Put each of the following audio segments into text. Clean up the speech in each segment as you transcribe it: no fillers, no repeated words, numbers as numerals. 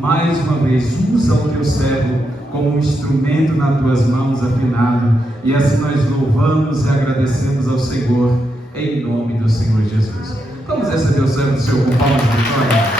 Mais uma vez, usa o teu servo como um instrumento nas tuas mãos afinado, e assim nós louvamos e agradecemos ao Senhor, em nome do Senhor Jesus. Vamos receber o servo do Senhor com palmas de vitória.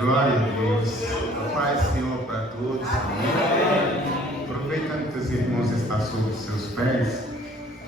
Glória a Deus. A paz do Senhor para todos. Amém. Aproveitando que os irmãos estão sobre os seus pés,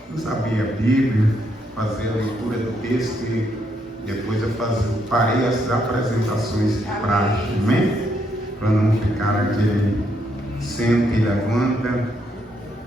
vamos abrir a Bíblia, fazer a leitura do texto e depois eu farei as apresentações de praxe, amém? Para não ficar aquele senta e levanta.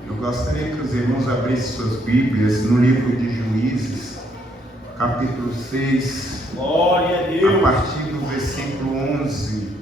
Eu gostaria que os irmãos abrissem suas Bíblias no livro de Juízes, capítulo 6, glória a Deus, a partir do versículo 11.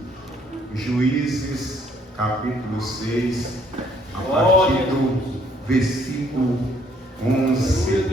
Juízes, capítulo 6, a partir do versículo 11.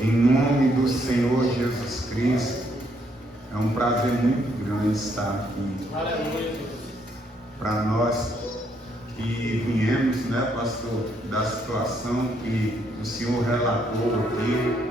Em nome do Senhor Jesus Cristo. É um prazer muito grande estar aqui. Para nós que viemos, né, pastor, da situação que o Senhor relatou aqui.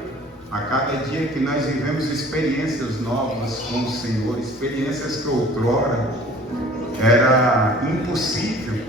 A cada dia que nós vivemos experiências novas com o Senhor, experiências que outrora era impossível,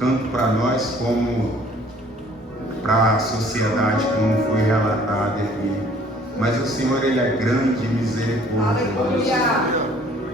tanto para nós como para a sociedade, como foi relatado aqui. Mas o Senhor, Ele é grande e misericordioso.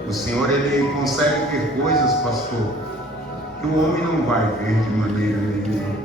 O Senhor, Ele consegue ver coisas, pastor, que o homem não vai ver de maneira nenhuma.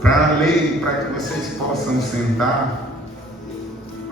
Para ler, para que vocês possam sentar,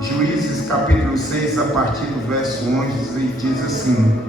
Juízes capítulo 6, a partir do verso 11, diz assim: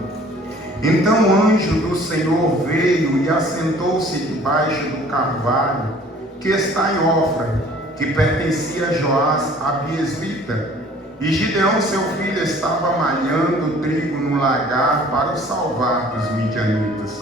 Então o anjo do Senhor veio e assentou-se debaixo do carvalho que está em Ofra, que pertencia a Joás, a Biesvita. E Gideão, seu filho, estava malhando trigo no lagar para o salvar dos midianitas.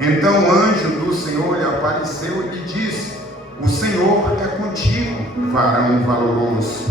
Então o anjo do Senhor lhe apareceu e lhe disse: O Senhor é contigo, varão valoroso.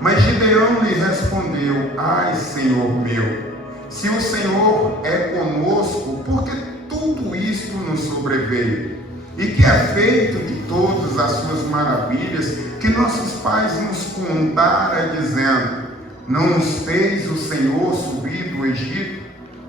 Mas Gideão lhe respondeu: Ai, Senhor meu, se o Senhor é conosco, por que tudo isto nos sobreveio? E que é feito de todas as suas maravilhas que nossos pais nos contaram, dizendo: Não nos fez o Senhor subir do Egito?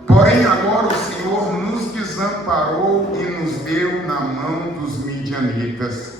Porém agora o Senhor nos desamparou e nos deu na mão dos midianitas.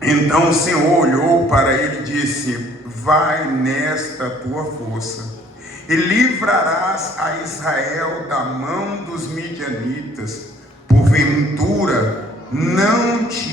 Então o Senhor olhou para ele e disse: Vai nesta tua força, e livrarás a Israel da mão dos midianitas. Porventura não te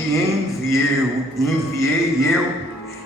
enviei eu?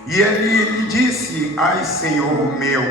E ele lhe disse: Ai, Senhor meu,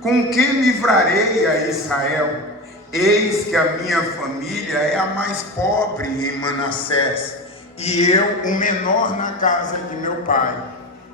com que livrarei a Israel? Eis que a minha família é a mais pobre em Manassés, e eu o menor na casa de meu pai.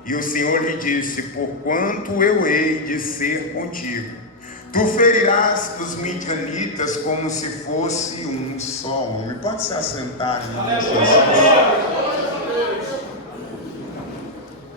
E o Senhor lhe disse: Porquanto eu hei de ser contigo, tu ferirás os midianitas como se fosse um só homem. Pode se assentar, irmãos.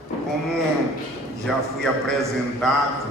Como já fui apresentado,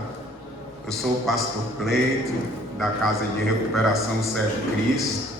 eu sou o pastor Cleito, da Casa de Recuperação Servo Cristo.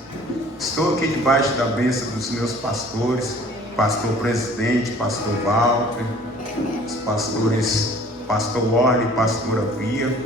Estou aqui debaixo da bênção dos meus pastores, pastor presidente, pastor Walter, os pastores, pastor Orly e pastora Via,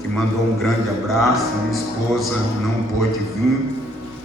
que mandou um grande abraço. Minha esposa não pôde vir,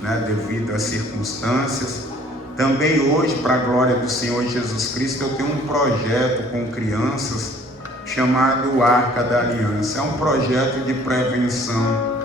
né, devido às circunstâncias. Também hoje, para a glória do Senhor Jesus Cristo, eu tenho um projeto com crianças chamado Arca da Aliança. É um projeto de prevenção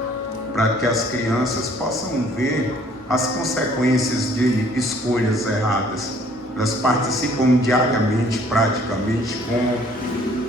para que as crianças possam ver as consequências de escolhas erradas. Elas participam diariamente, praticamente, com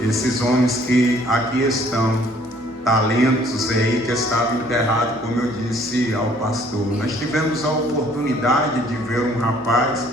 esses homens que aqui estão, talentos aí que estavam enterrados, como eu disse ao pastor. Nós tivemos a oportunidade de ver um rapaz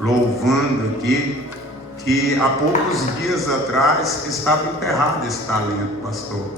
louvando aqui, que há poucos dias atrás estava enterrado esse talento, pastor.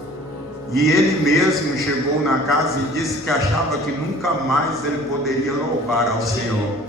E ele mesmo chegou na casa e disse que achava que nunca mais ele poderia louvar ao Senhor.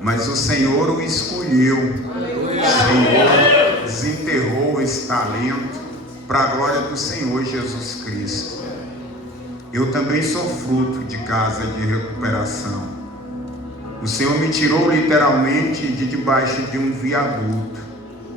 Mas o Senhor o escolheu. O Senhor desenterrou esse talento para a glória do Senhor Jesus Cristo. Eu também sou fruto de casa de recuperação. O Senhor me tirou literalmente de debaixo de um viaduto,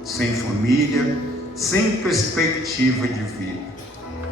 sem família, sem perspectiva de vida.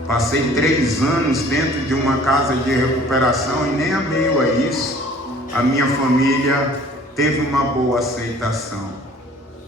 Passei 3 anos dentro de uma casa de recuperação e nem a meio a isso, a minha família teve uma boa aceitação.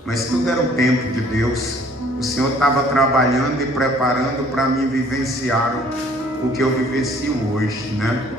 Mas tudo era o tempo de Deus. O Senhor estava trabalhando e preparando para mim vivenciar o que eu vivencio hoje, né?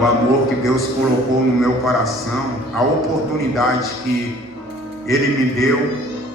O amor que Deus colocou no meu coração, a oportunidade que Ele me deu,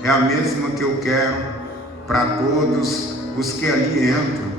é a mesma que eu quero para todos os que ali entram.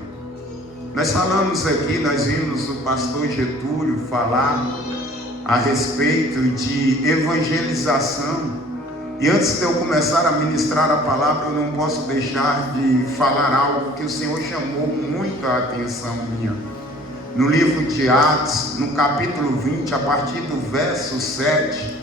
Nós falamos aqui, nós vimos o pastor Getúlio falar a respeito de evangelização. E antes de eu começar a ministrar a palavra, eu não posso deixar de falar algo que o Senhor chamou muito a atenção minha. No livro de Atos, no capítulo 20, a partir do verso 7,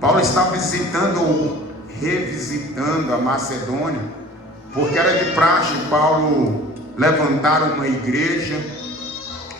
Paulo estava revisitando a Macedônia, porque era de praxe Paulo levantar uma igreja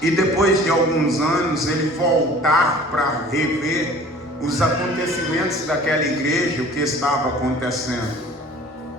e depois de alguns anos ele voltar para rever os acontecimentos daquela igreja, o que estava acontecendo.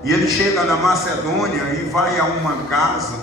E ele chega na Macedônia e vai a uma casa,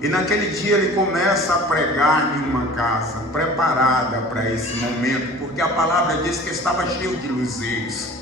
e naquele dia ele começa a pregar em uma casa preparada para esse momento, porque a palavra diz que estava cheio de luzeiros.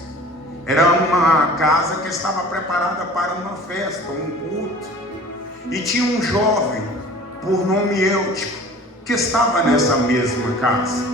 Era uma casa que estava preparada para uma festa, um culto. E tinha um jovem por nome Eutico que estava nessa mesma casa.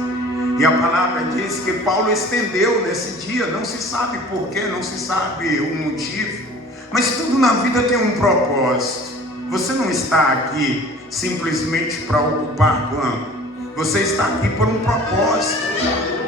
E a palavra diz que Paulo estendeu nesse dia, não se sabe porquê, não se sabe o motivo, mas tudo na vida tem um propósito. Você não está aqui simplesmente para ocupar banco, você está aqui por um propósito.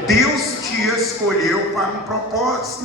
Deus te escolheu para um propósito,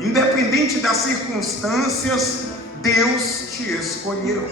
independente das circunstâncias, Deus te escolheu.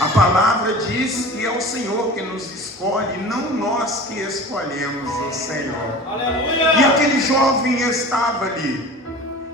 A palavra diz que é o Senhor que nos escolhe, não nós que escolhemos o Senhor. Aleluia! E aquele jovem estava ali,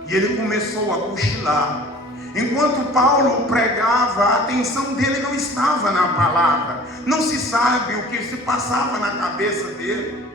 e ele começou a cochilar. Enquanto Paulo pregava, a atenção dele não estava na palavra. Não se sabe o que se passava na cabeça dele.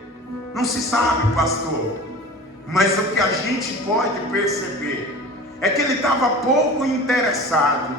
Não se sabe, pastor. Mas o que a gente pode perceber é que ele estava pouco interessado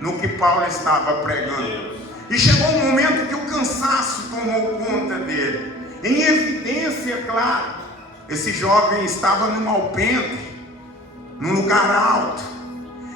no que Paulo estava pregando. E chegou um momento que o cansaço tomou conta dele. Em evidência, claro, esse jovem estava num alpendre, num lugar alto.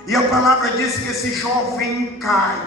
E a palavra diz que esse jovem cai,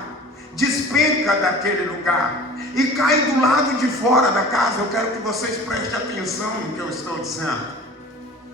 despenca daquele lugar e cai do lado de fora da casa. Eu quero que vocês prestem atenção no que eu estou dizendo.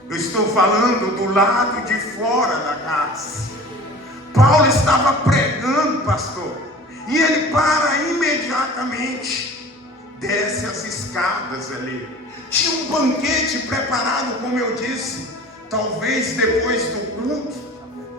Eu estou falando do lado de fora da casa. Paulo estava pregando, pastor, e ele para imediatamente, desce as escadas ali. Tinha um banquete preparado, como eu disse. Talvez depois do culto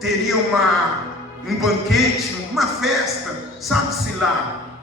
teria um banquete, uma festa, sabe-se lá.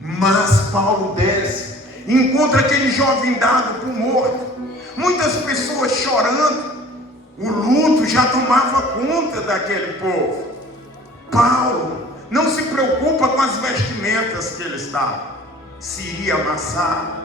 Mas Paulo desce, encontra aquele jovem dado por morto, muitas pessoas chorando. O luto já tomava conta daquele povo. Paulo não se preocupa com as vestimentas que ele estava, se iria amassar,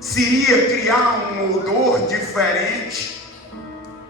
se iria criar um odor diferente,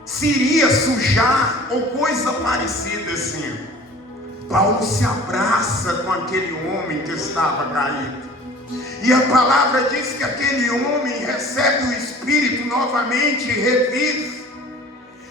se iria sujar ou coisa parecida assim. Paulo se abraça com aquele homem que estava caído, e a palavra diz que aquele homem recebe o Espírito novamente e revive.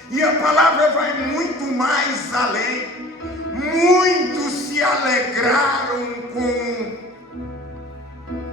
E a palavra vai muito mais além. Muitos se alegraram com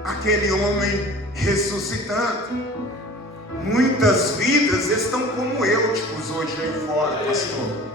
aquele homem ressuscitando. Muitas vidas estão como Eúticos hoje aí fora, pastor,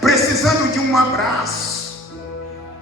precisando de um abraço,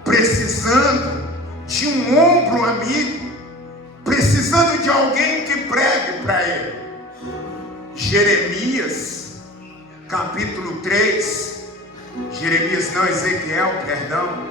precisando de um ombro amigo, precisando de alguém que pregue para ele. Jeremias, capítulo 3, Ezequiel, perdão.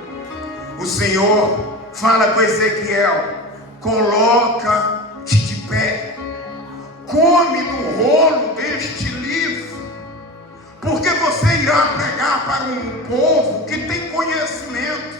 O Senhor fala com Ezequiel: coloca-te de pé, come do rolo deste livro, porque você irá pregar para um povo que tem conhecimento.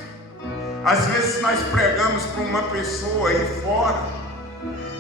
Às vezes nós pregamos para uma pessoa aí fora,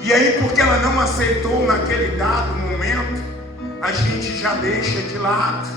e aí porque ela não aceitou naquele dado momento, a gente já deixa de lado,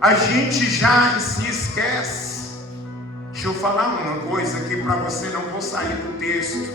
a gente já se esquece. Deixa eu falar uma coisa aqui para você, não vou sair do texto,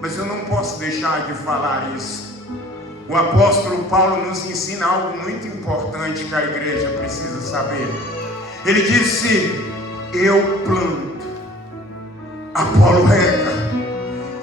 mas eu não posso deixar de falar isso. O apóstolo Paulo nos ensina algo muito importante que a igreja precisa saber. Ele disse: eu planto, Apolo rega,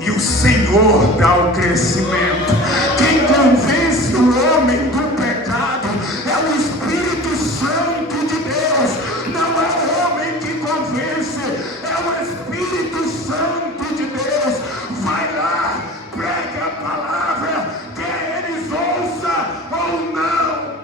e o Senhor dá o crescimento. Quem convence o homem do pecado é o Espírito Santo de Deus. Não é o homem que convence, é o Espírito Santo de Deus. Vai lá, prega a palavra, quer eles ouçam ou não.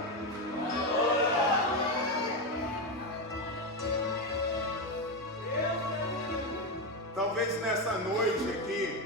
Talvez nessa noite aqui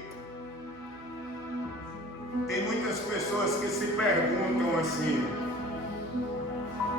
tem muitas pessoas que se perguntam assim: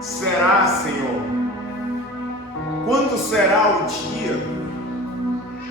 será, Senhor? Quando será o dia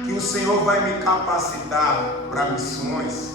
que o Senhor vai me capacitar para missões?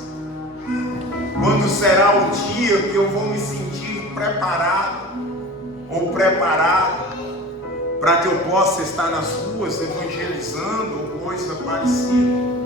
Quando será o dia que eu vou me sentir preparado ou preparado para que eu possa estar nas ruas evangelizando ou coisa parecida?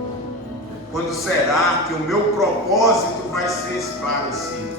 Quando será que o meu propósito vai ser esclarecido?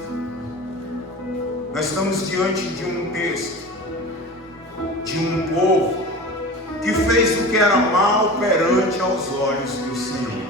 Nós estamos diante de um texto, de um povo que fez o que era mal perante aos olhos do Senhor.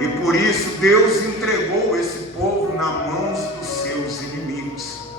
E por isso Deus entregou esse povo nas mãos dos seus inimigos.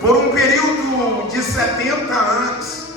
Por um período de 70 anos,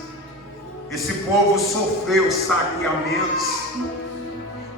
esse povo sofreu saqueamentos.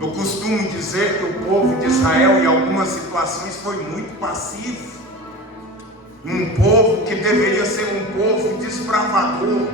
Eu costumo dizer que o povo de Israel, em algumas situações, foi muito passivo. Um povo que deveria ser um povo desbravador.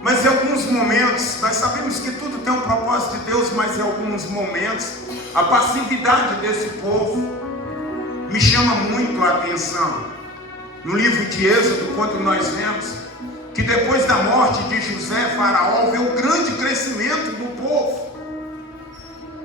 Mas em alguns momentos, nós sabemos que tudo tem um propósito de Deus, mas em alguns momentos, a passividade desse povo me chama muito a atenção. No livro de Êxodo, quando nós vemos que depois da morte de José, Faraó vê o grande crescimento do povo.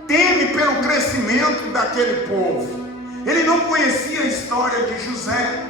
Teme pelo crescimento daquele povo. Ele não conhecia a história de José.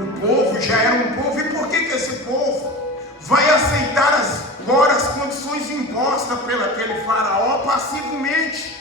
O povo já era um povo. E por que esse povo vai aceitar agora as condições impostas pelo aquele Faraó passivamente?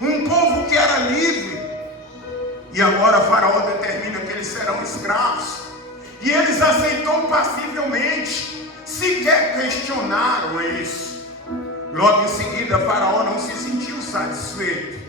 Um povo que era livre, e agora Faraó determina que eles serão escravos, e eles aceitam passivelmente, sequer questionaram isso. Logo em seguida, Faraó não se sentiu satisfeito.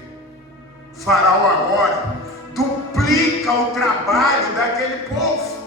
Faraó agora duplica o trabalho daquele povo.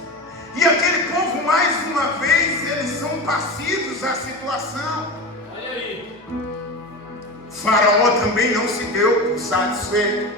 E aquele povo, mais uma vez, eles são passivos à situação. Olha aí. Faraó também não se deu por satisfeito,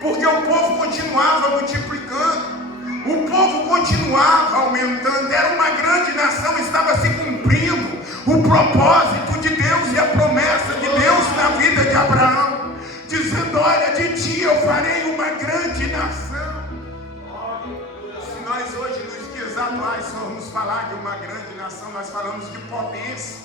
porque o povo continuava multiplicando. O povo continuava aumentando. Era uma grande nação, estava se cumprindo o propósito de Deus e a promessa de Deus na vida de Abraão, dizendo: olha, de ti eu farei uma grande nação. Se nós hoje nos dias atuais formos falar de uma grande nação, nós falamos de potência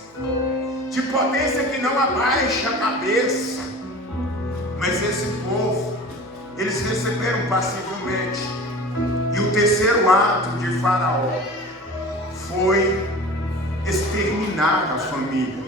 que não abaixa a cabeça. Mas esse povo, eles receberam passivelmente. E o terceiro ato de Faraó foi exterminar a família,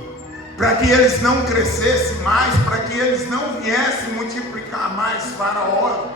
para que eles não crescessem mais, para que eles não viessem multiplicar mais. Faraó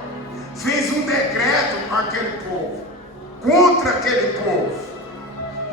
fez um decreto com aquele povo, contra aquele povo.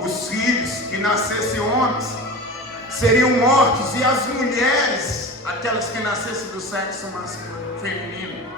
Os filhos que nascessem homens seriam mortos, e as mulheres, aquelas que nascessem do sexo feminino,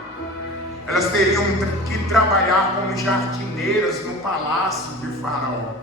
elas teriam que trabalhar como jardineiras no palácio de Faraó.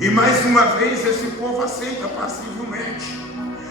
E mais uma vez esse povo aceita passivelmente.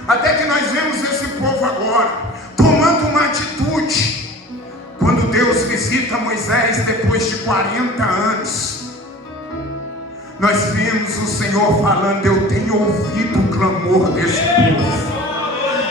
Até que nós vemos esse povo agora tomando uma atitude. Quando Deus visita Moisés depois de 40 anos, nós vemos o Senhor falando: eu tenho ouvido o clamor desse povo.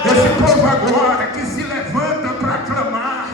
Esse povo agora que se levanta para clamar.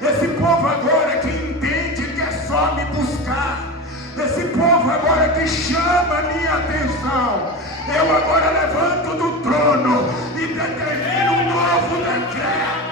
Esse povo agora que entende que é só me buscar. Esse povo agora que chama a minha atenção. Eu agora levanto do trono e determino um novo decreto.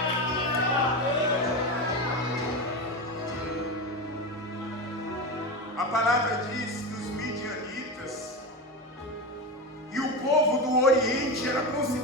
A palavra diz que os midianitas e o povo do Oriente era considerado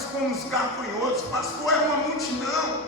éramos como os gafanhotos. Pastor, era uma multidão,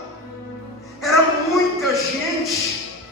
era muita gente.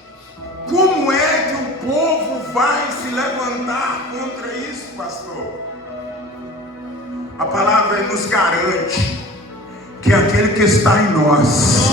Como é que o povo vai se levantar contra isso, pastor? A palavra nos garante que aquele que está em nós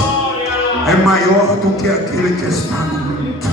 é maior do que aquele que está no mundo.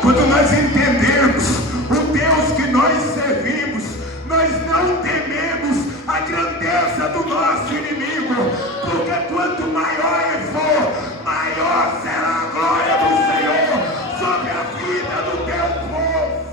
Quando nós entendemos o Deus que nós servimos, nós não tememos a grandeza do nosso inimigo, porque quanto maior ele for, maior será a glória do Senhor sobre a vida do teu povo.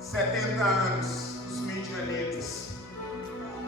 70 anos os midianitas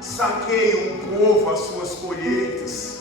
saqueiam o povo, as suas colheitas.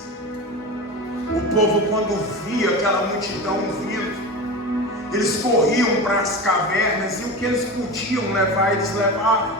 O povo, quando via aquela multidão vindo, eles corriam para as cavernas, e o que eles podiam levar, eles levavam.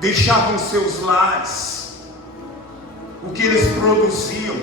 Deixavam seus lares, o que eles produziam,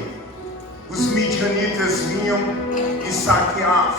os midianitas vinham e saqueavam.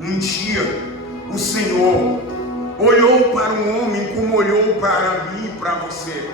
Um dia o Senhor olhou para um homem como olhou para mim e para você.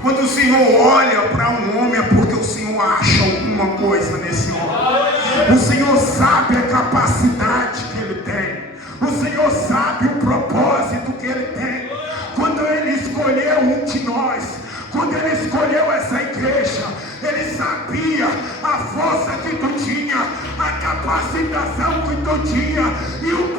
Quando o Senhor olha para um homem, é porque o Senhor acha alguma coisa nesse homem. O Senhor sabe a capacidade que ele tem. O Senhor sabe o propósito que ele tem. Quando ele escolheu um de nós, quando ele escolheu essa igreja, ele sabia a força que tu tinha, a capacitação que tu tinha e o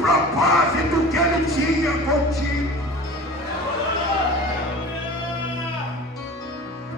propósito que ele tinha contigo.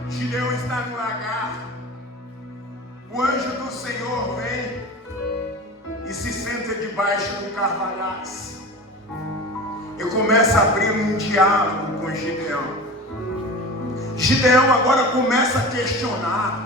Gideão está no lagar. O anjo do Senhor vem e se senta debaixo do carvalhais e começa a abrir um diálogo com Gideão. Gideão agora começa a questionar,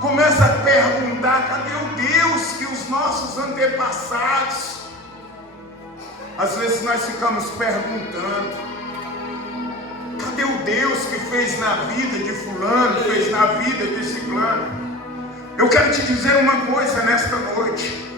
começa a perguntar: cadê o Deus que os nossos antepassados? Às vezes nós ficamos perguntando: cadê o Deus que fez na vida de fulano, fez na vida de ciclano? Eu quero te dizer uma coisa nesta noite: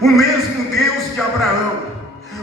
o mesmo Deus de Abraão,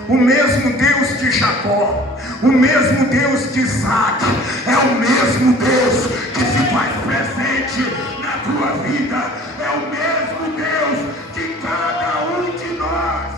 o mesmo Deus de Jacó, o mesmo Deus de Isaac, é o mesmo Deus que se faz presente na tua vida, é o mesmo Deus de cada um de nós.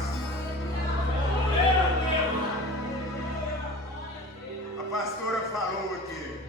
A pastora falou aqui: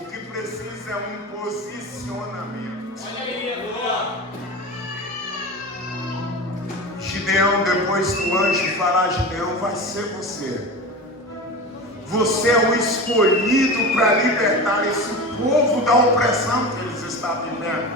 o que precisa é um posicionamento. Gideão, depois do anjo falar, Gideão, vai ser você. Você é o escolhido para libertar esse povo da opressão que eles estão vivendo.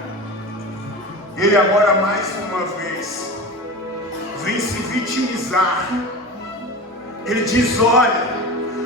Ele agora mais uma vez vem se vitimizar. Ele diz: olha,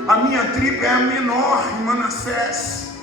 a minha tribo é a menor em Manassés,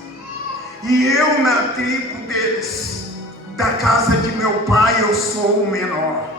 e eu na tribo deles, da casa de meu pai, eu sou o menor.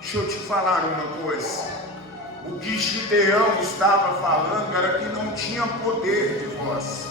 Deixa eu te falar uma coisa: o que Gideão estava falando era que não tinha poder de voz.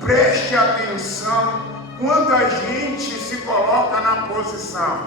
Preste atenção quando a gente se coloca na posição.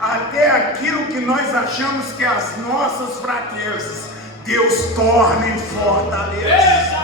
Até aquilo que nós achamos que é as nossas fraquezas, Deus torna em fortaleza.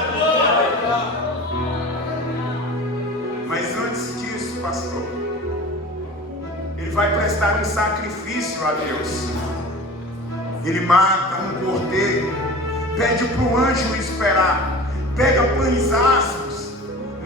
Mas antes disso, pastor, ele vai prestar um sacrifício a Deus. Ele mata um cordeiro, pede para o anjo esperar, pega pães asmos,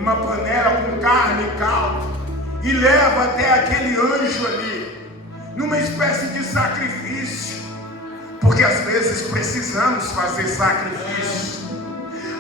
uma panela com carne e caldo, e leva até aquele anjo ali, numa espécie de sacrifício, porque às vezes precisamos fazer sacrifício,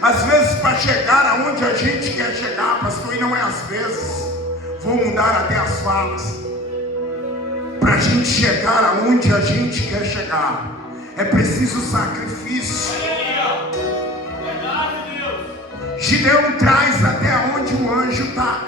às vezes para chegar aonde a gente quer chegar, pastor, e não é às vezes, vou mudar até as falas. Para a gente chegar aonde a gente quer chegar, é preciso sacrifício. Gideão traz até onde o anjo está.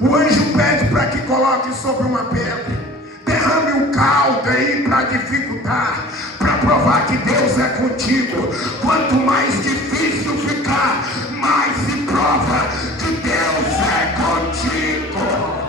O anjo pede para que coloque sobre uma pedra, derrame o caldo aí para dificultar, para provar que Deus é contigo. Quanto mais difícil ficar, mais se prova que Deus é contigo.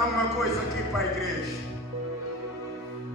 falar uma coisa aqui para a igreja.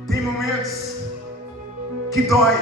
Tem momentos que dói.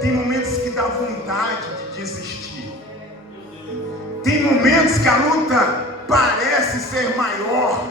Tem momentos que dá vontade de desistir. Tem momentos que a luta parece ser maior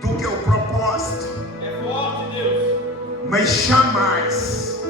do que o propósito. É forte, Deus. Mas jamais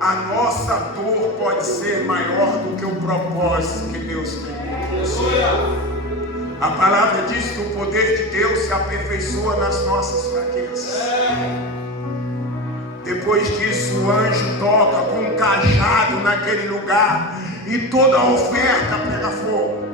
a nossa dor pode ser maior do que o propósito que Deus tem. A palavra diz que o poder de Deus se aperfeiçoa nas nossas fraquezas. Depois disso, o anjo toca com um cajado naquele lugar e toda a oferta pega fogo.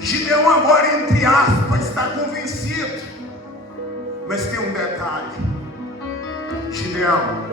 Gideão agora, entre aspas, está convencido. Mas tem um detalhe. Gideão,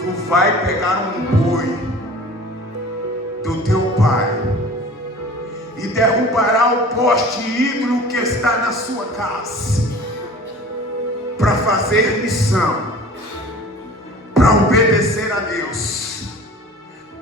tu vai pegar um boi do teu pai e derrubará o poste ídolo que está na sua casa para fazer missão, para obedecer a Deus.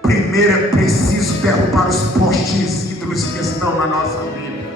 Primeiro é preciso derrubar os postes ídolos que estão na nossa vida.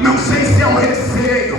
Não sei se é o receio,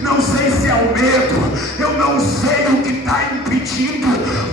não sei se é o medo, eu não sei o que está impedindo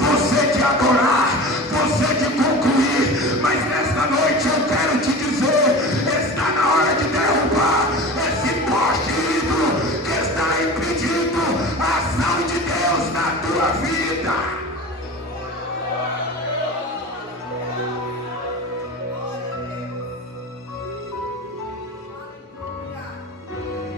você de adorar, você de concluir, mas nesta noite eu quero te dizer, está na hora de derrubar esse poste ídolo que está impedindo a ação de Deus na tua vida.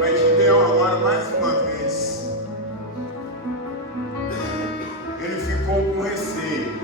Mas Gideão agora, mais uma vez, ele ficou com receio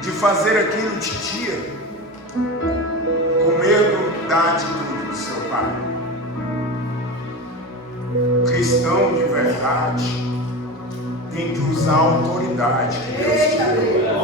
de fazer aquilo de dia, com medo da atitude do seu pai. O cristão de verdade tem que usar a autoridade que Deus te deu.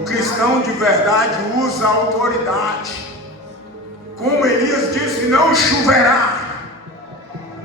O cristão de verdade usa a autoridade. Como Elias disse, não choverá,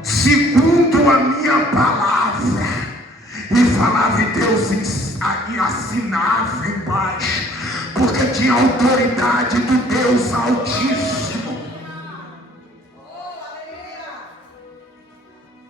segundo a minha palavra. E falava Deus e assinava embaixo, porque tinha autoridade do Deus Altíssimo.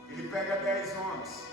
Ele pega 10 homens,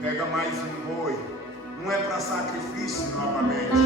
pega mais um boi, um é para sacrifício novamente,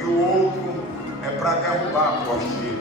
e o outro é para derrubar a poste.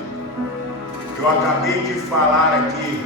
Eu acabei de falar aqui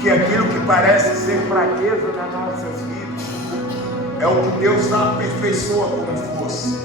que aquilo que parece ser fraqueza nas nossas vidas é o que Deus aperfeiçoa como força.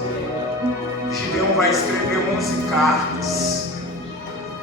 Gideão vai escrever 11 cartas.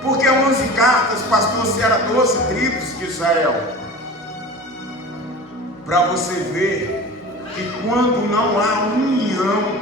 Por que 11 cartas, pastor, se era 12 tribos de Israel? Para você ver que quando não há união,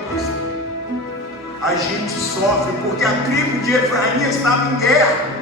a gente sofre, porque a tribo de Efraim estava em guerra.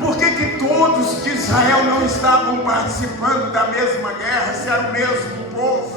Por que todos de Israel não estavam participando da mesma guerra, se era o mesmo povo?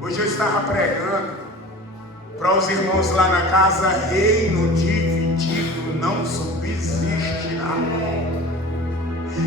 Hoje eu estava pregando para os irmãos lá na casa: reino dividido não subsistirá.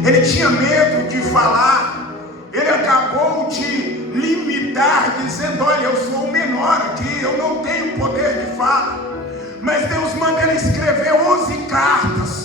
Ele tinha medo de falar, ele acabou de limitar, dizendo: olha, eu sou o menor aqui, eu não tenho poder de fala. Mas Deus manda ele escrever 11 cartas.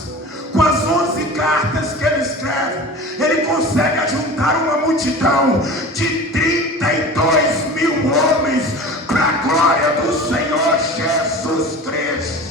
Com as 11 cartas que ele escreve, ele consegue ajuntar uma multidão de 32 mil homens para a glória do Senhor Jesus Cristo.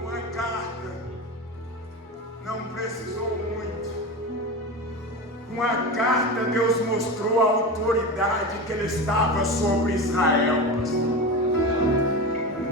Uma carta não precisou muito. Uma carta Deus mostrou a autoridade que ele estava sobre Israel.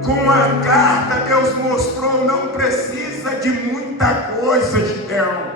Com a carta Deus mostrou, não precisa de muita coisa, Gideão.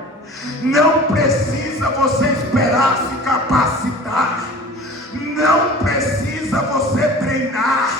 Não precisa você esperar se capacitar. Não precisa você treinar.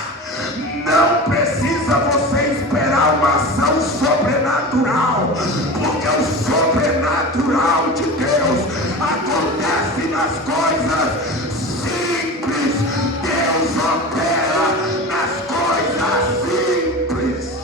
Não precisa você esperar uma ação sobrenatural. Porque o sobrenatural de Deus acontece nas coisas simples. Deus opera nas coisas simples.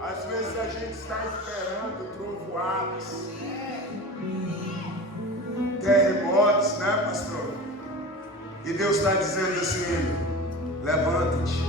Às vezes a gente está esperando trovoadas. Deus está dizendo assim: levanta-te,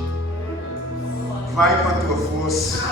vai com a tua força,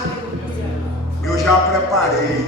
eu já preparei,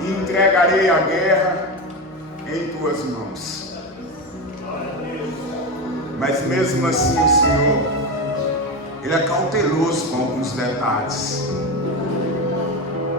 e entregarei a guerra em tuas mãos. Mas mesmo assim o Senhor, Ele é cauteloso com alguns detalhes.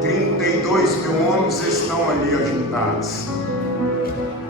32 mil homens estão ali ajuntados.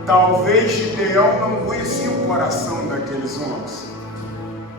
Talvez Gideão não conhecia o coração daqueles homens.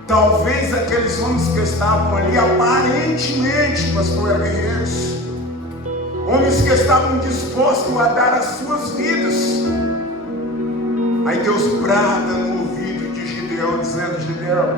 Talvez aqueles homens que estavam ali aparentemente, pastor, eram guerreiros. Homens que estavam dispostos a dar as suas vidas. Aí Deus brada no ouvido de Gideão, dizendo: Gideão,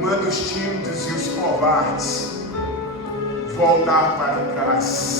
manda os tímidos e os covardes voltar para trás.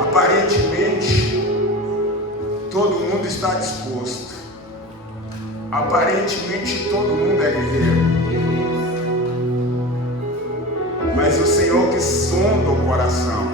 Aparentemente todo mundo está disposto. Aparentemente todo mundo é guerreiro. Mas o Senhor que sonda o coração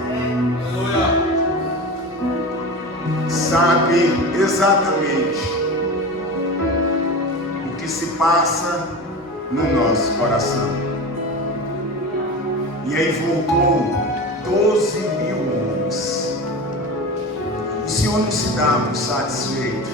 sabe exatamente o que se passa no nosso coração. E aí voltou 12 mil homens. O Senhor não se dá muito satisfeito,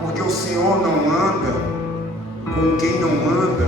porque o Senhor não anda com quem não anda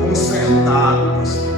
consertado, pastor.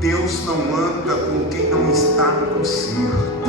Deus não anda com quem não está no conserto.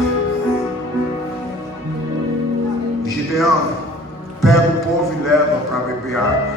Gideão, pega o povo e leva para beber água.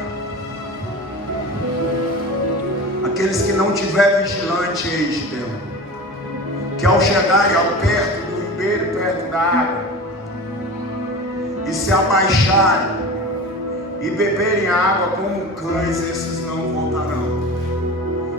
Aqueles que não tiver vigilante aí, Gideão, que ao chegarem ao perto do ribeiro, perto da água, e se abaixarem e beberem a água como cães, esses não voltarão.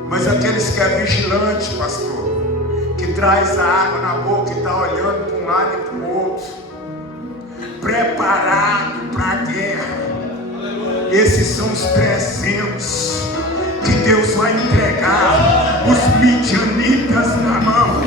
Mas aqueles que é vigilante, pastor, que traz a água na boca e está olhando para um lado e para o outro, preparado para a guerra, esses são os 300 que Deus vai entregar os midianitas na mão.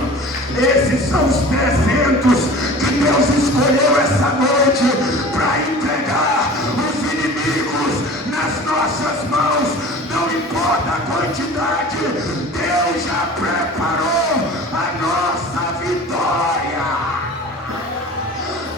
Esses são os 300 que Deus escolheu essa noite para entregar os inimigos nas nossas mãos. Não importa a quantidade, Deus já preparou a nossa vitória.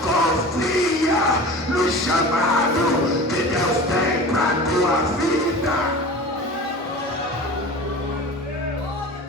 Confia no chamado que Deus tem para a tua vida.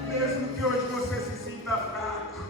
Mesmo que hoje você se sinta fraco,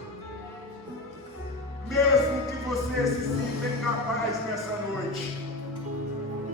mesmo que você se sinta incapaz nessa noite,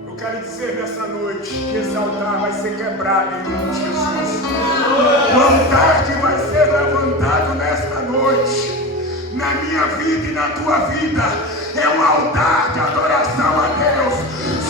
eu quero dizer nessa noite que esse altar vai ser quebrado em nome de Jesus. O altar que vai ser levantado nesta noite, na minha vida e na tua vida, é um altar de adoração a Deus.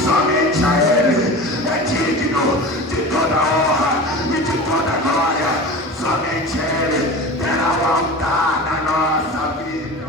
Somente a Ele é digno de toda honra e de toda glória. Somente Ele terá o altar na nossa vida.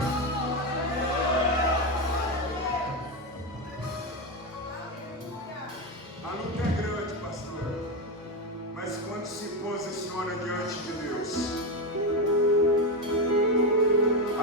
A luta é grande, pastor, mas quando se posiciona diante de Deus,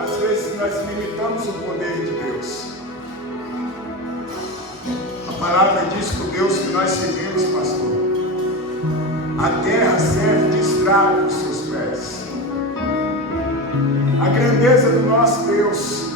às vezes nós limitamos o poder de Deus. A palavra diz que o Deus que nós servimos, pastor, a terra serve de estrada para os seus pés. A grandeza do nosso Deus,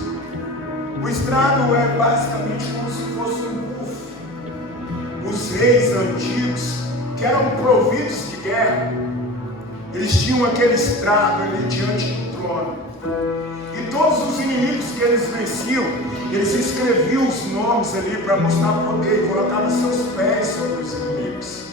o estrado é basicamente como se fosse um bufo. Os reis antigos, que eram providos de guerra, eles tinham aquele estrado ali diante do trono. E todos os inimigos que eles venciam, eles escreviam os nomes ali para mostrar poder e colocavam seus pés sobre os inimigos.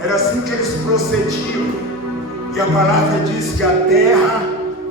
Era assim que eles procediam. E a palavra diz que a terra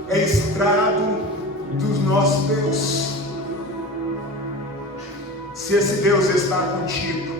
é estrado do nosso Deus. Se esse Deus está contigo,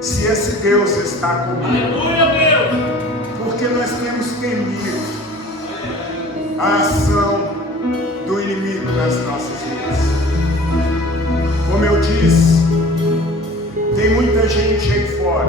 se esse Deus está comigo, porque nós temos temido a ação do inimigo nas nossas vidas. Como eu disse, tem muita gente aí fora.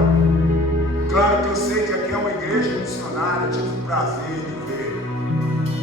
Claro que eu sei que aqui é uma igreja missionária, eu tive o prazer de ver.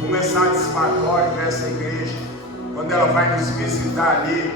como é satisfatório para essa igreja quando ela vai nos visitar ali,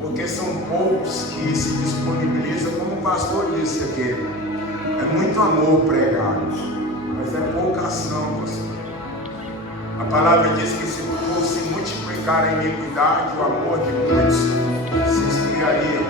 porque são poucos que se disponibilizam, como o pastor disse aqui. É muito amor pregado, mas é pouca ação, pastor. A palavra diz que se fosse multiplicar a iniquidade, o amor de muitos se esfriaria.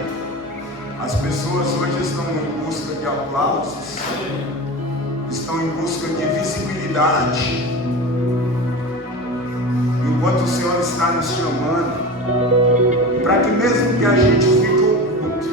As pessoas hoje estão em busca de aplausos, estão em busca de visibilidade, enquanto o Senhor está nos chamando, para que mesmo que a gente fique oculto,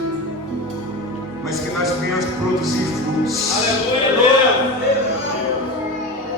mas que nós venhamos produzir frutos.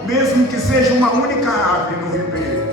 Mesmo que seja uma única árvore no ribeiro,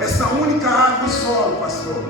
essa única árvore solo, pastor,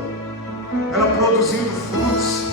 ela produzindo frutos,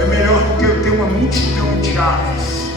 é melhor do que eu ter uma multidão de árvores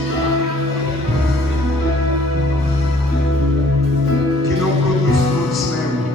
que não produz frutos nenhum.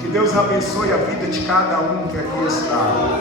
Que Deus abençoe a vida de cada um que aqui está.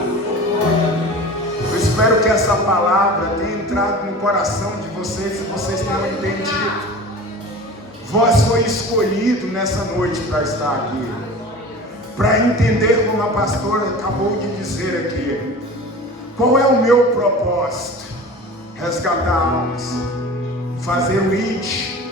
Eu espero que essa palavra tenha entrado no coração de vocês e vocês tenham entendido. Vós foi escolhido nessa noite para estar aqui, para entender, como a pastora acabou de dizer aqui, qual é o meu propósito? Resgatar almas, fazer o IT,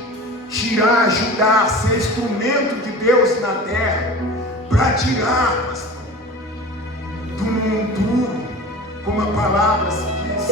tirar, ajudar, ser instrumento de Deus na terra, para tirar, pastor, do monturo, como a palavra se diz,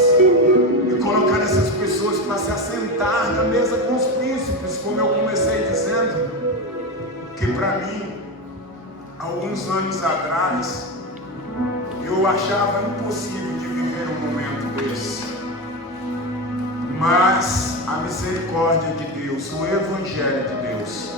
e colocar essas pessoas para se assentar na mesa com os príncipes, como eu comecei dizendo, que para mim, alguns anos atrás, eu achava impossível de viver um momento desse. Mas a misericórdia de Deus, o Evangelho de Deus,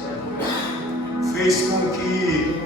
fez com que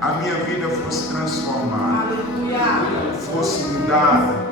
a minha vida fosse transformada, fosse mudada,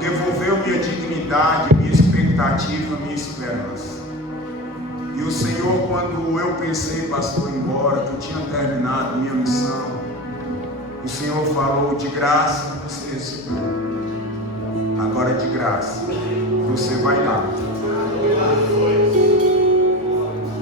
devolveu minha dignidade, minha expectativa, minha esperança. E o Senhor, quando eu pensei, pastor, embora, que eu tinha terminado minha missão, o Senhor falou: de graça você recebeu, agora de graça você vai dar.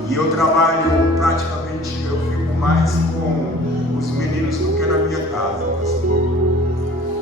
E eu trabalho praticamente, eu fico mais com os meninos do que na minha casa, pastor.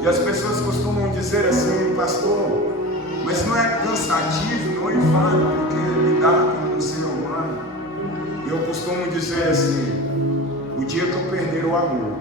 E as pessoas costumam dizer assim: pastor, mas não é cansativo, não é enfado, porque lidar com um ser humano? E eu costumo dizer assim: o dia que eu perder o amor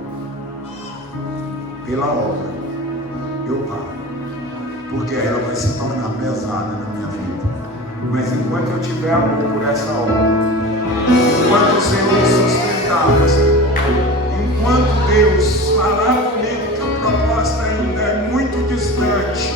pela obra, eu paro, porque ela vai se tornar pesada na minha vida. Mas enquanto eu tiver amor por essa obra, enquanto o Senhor me sustentar, enquanto Deus falar comigo que o propósito ainda é muito distante,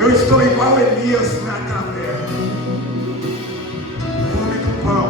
eu estou igual Elias na caverna. Come do pão,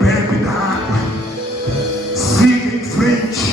bebe da água, siga em frente,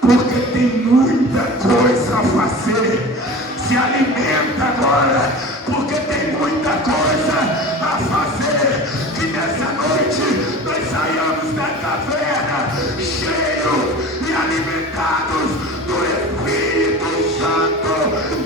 porque tem muita coisa a fazer. Se alimenta agora, porque tem muita coisa a fazer. Que nessa noite nós saiamos da caverna cheios e alimentados do Espírito Santo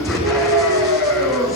de Deus.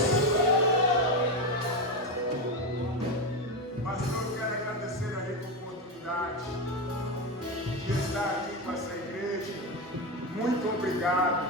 Pastor, eu quero agradecer a rica oportunidade de estar aqui com essa igreja. Muito obrigado.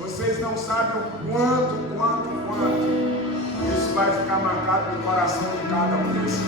Vocês não sabem o quanto isso vai ficar marcado no coração de cada um desses.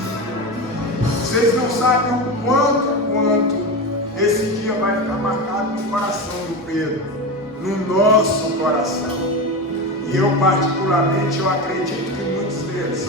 Vocês não sabem o quanto esse dia vai ficar marcado no coração do Pedro, no nosso coração. E eu particularmente, eu acredito que muitos deles,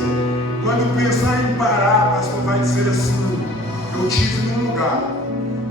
quando pensar em parar, pastor, vai dizer assim: eu tive num lugar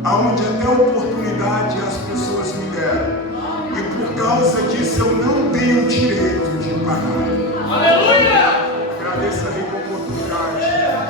onde até oportunidade as pessoas me deram, e por causa disso eu não tenho direito de parar. Aleluia! Agradeço a rica oportunidade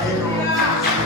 em nome de Jesus.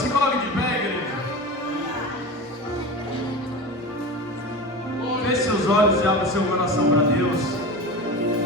Se coloque de pé, igreja. Feche seus olhos e abra seu coração para Deus.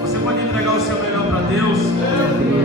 Você pode entregar o seu melhor para Deus.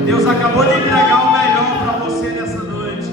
Deus acabou de entregar o melhor para você nessa noite.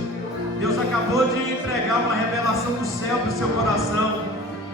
Deus acabou acabou de entregar uma revelação do céu para o seu coração,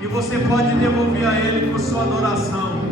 e você pode devolver a Ele com sua adoração.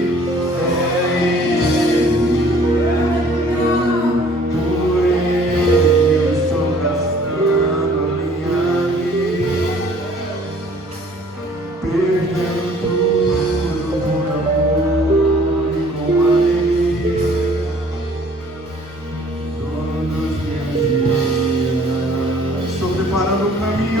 Estou preparando o caminho.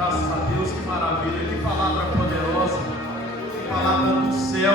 Graças a Deus, que maravilha, que palavra poderosa, que palavra do céu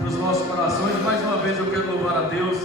para os nossos corações. Mais uma vez eu quero louvar a Deus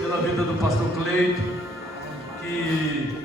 pela vida do pastor Cleito, que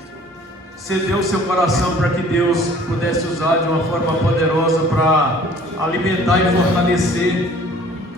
cedeu seu coração para que Deus pudesse usar de uma forma poderosa para alimentar e fortalecer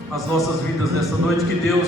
as nossas vidas nessa noite. Que Deus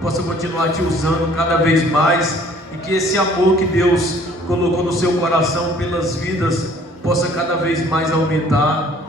possa continuar te usando cada vez mais e que esse amor que Deus colocou no seu coração pelas vidas possa cada vez mais aumentar.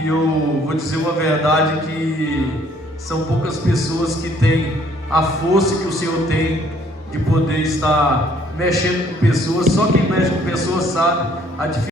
E eu vou dizer uma verdade, que são poucas pessoas que têm a força que o Senhor tem de poder estar mexendo com pessoas. Só quem mexe com pessoas sabe a dificuldade